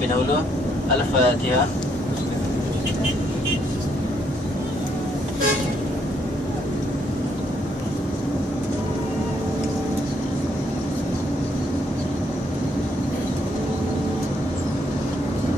terlebih dahulu. Al-Fatihah.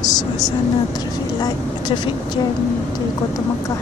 Suasana traffic jam di Kota Mekah.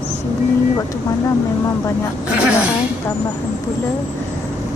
Sini waktu malam memang banyak kenderaan, tambahan pula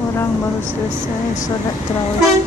orang baru selesai solat tarawih.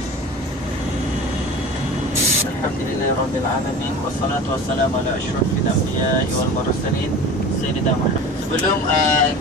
Alhamdulillahirabbil alamin wassalatu wassalamu ala asyrafil anbiya'i wal mursalin sayyidina Muhammad. Sebelum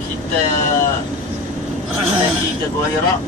kita pergi ke Gua Hira,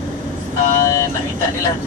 nak minta ni lah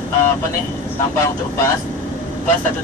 tambang untuk bas. Bas satu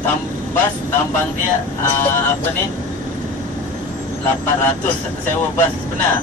bas tambang dia 800 sewa bas sebenar.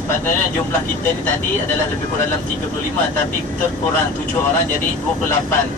Sepatutnya jumlah kita ni tadi adalah lebih kurang dalam 35, tapi terkurang 7 orang jadi 28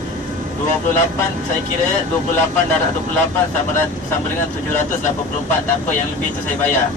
saya kira 28 darab 28 sama dengan 784. Tak apa, yang lebih tu saya bayar.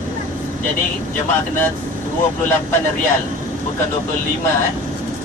Jadi jemaah kena 28 rial, bukan 25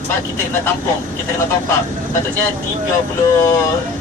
sebab kita kena tampung, kita kena top up. Patutnya 35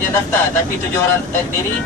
yang daftar, tapi 7 orang terdiri.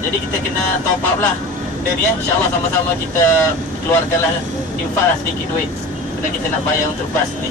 Jadi kita kena top up lah. Dan ni insyaAllah sama-sama kita keluarkanlah, infak lah sedikit duit, kerana kita nak bayar untuk bas ni.